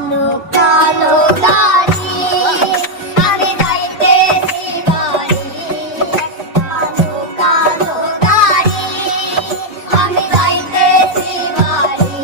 কালো কালো গাড়ি আমি যাইতেছি বাড়ি কালো কালো গাড়ি আমি যাইতেছি বাড়ি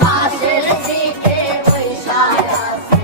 পাশের সিটে বইসা আছে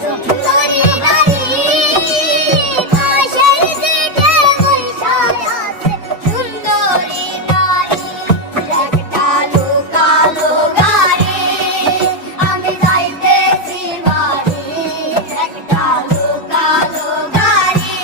সুন্দরী নারী পাশের সিটে বইসা আছে সুন্দরী নারী একটা কালো গাড়ি আমি যাইতেছি বাড়ি একটা কালো গাড়ি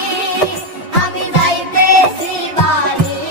আমি যাইতেছি বাড়ি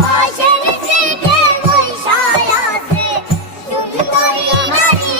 পাশের সিটে বইসা আছে সুন্দরী নারী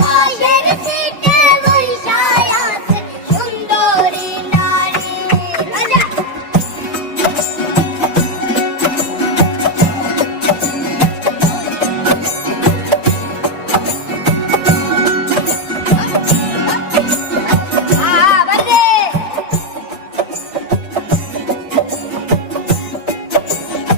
পাশের সিটে বইসা আছে সুন্দরী নারী রাজা বন্দে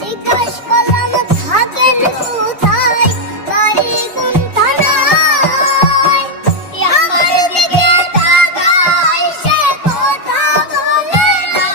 জিজ্ঞাস করলাম থাকেন কোথায় বাড়ি কোন থানায় আমার দিকে তাকায় সে কথা বলে না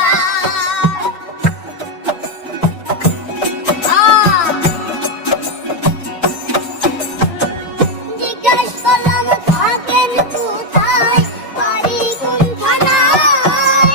জিজ্ঞাস করলাম থাকেন কোথায় বাড়ি কোন থানায়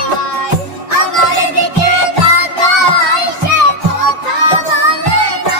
আমার দিকে তাকায় সে কথা বলে না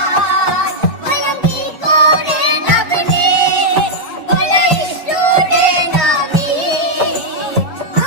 বললাম কি করে আপনি বলে স্টুডেন্ট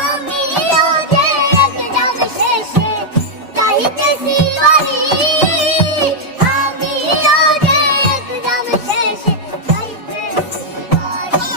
আমি যে এক্সাম শেষে যাইতেছি বাড়ি আমি যে এক্সাম শেষে যাইতেছি বাড়ি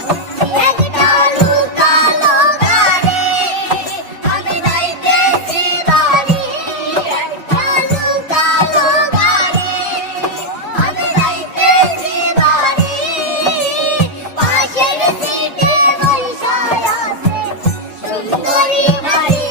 একটা কালো গাড়ি আমি যাইতেছি বাড়ি একটা কালো গাড়ি আমি যাইতেছি বাড়ি পাশের সিটে বইসা আছে সুন্দরী নারী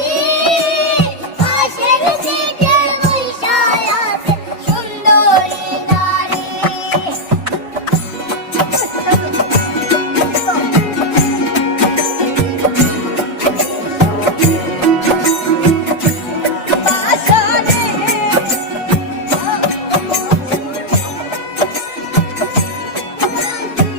পাশের সিটে বইসা আছে সুন্দরী নারী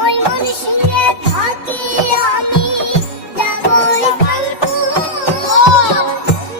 ওই মনসিংহে থাকি আমি যাবই ফাল্গুন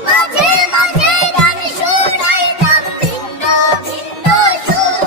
মাঝে মাঝে গান শুনাইতাম ভিন্ন ভিন্ন সুর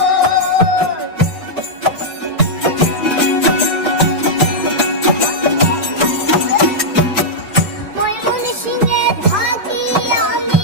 ওই মনসিংহে থাকি আমি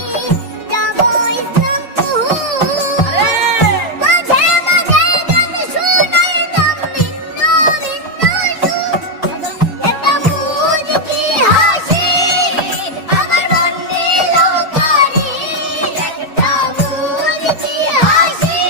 যাবই ইসলামপুর মাঝে মাঝে গান শুনাইতাম ভিন্ন ভিন্ন সুর একটা মুচকি হাসি আমার মন নিল কারি একটা মুচকি হাসি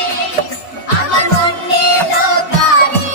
আমার মন নিল কারি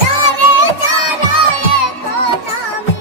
তারে ছাড়া এখন আমি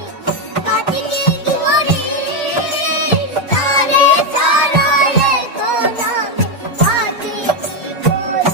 কাটি কি করি তারে ছাড়া এখন আমি কাটি কি করি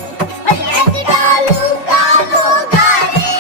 একটা কালো গাড়ি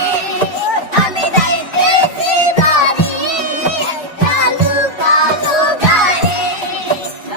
আমি যাইতেছি বাড়ি কালো গাড়ি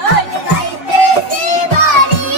আমি যাইতেছি বাড়ি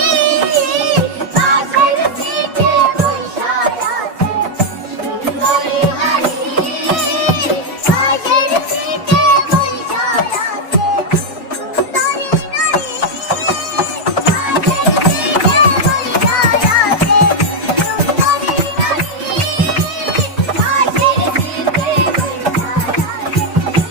পাশের সিটে বইসা আছে সুন্দরী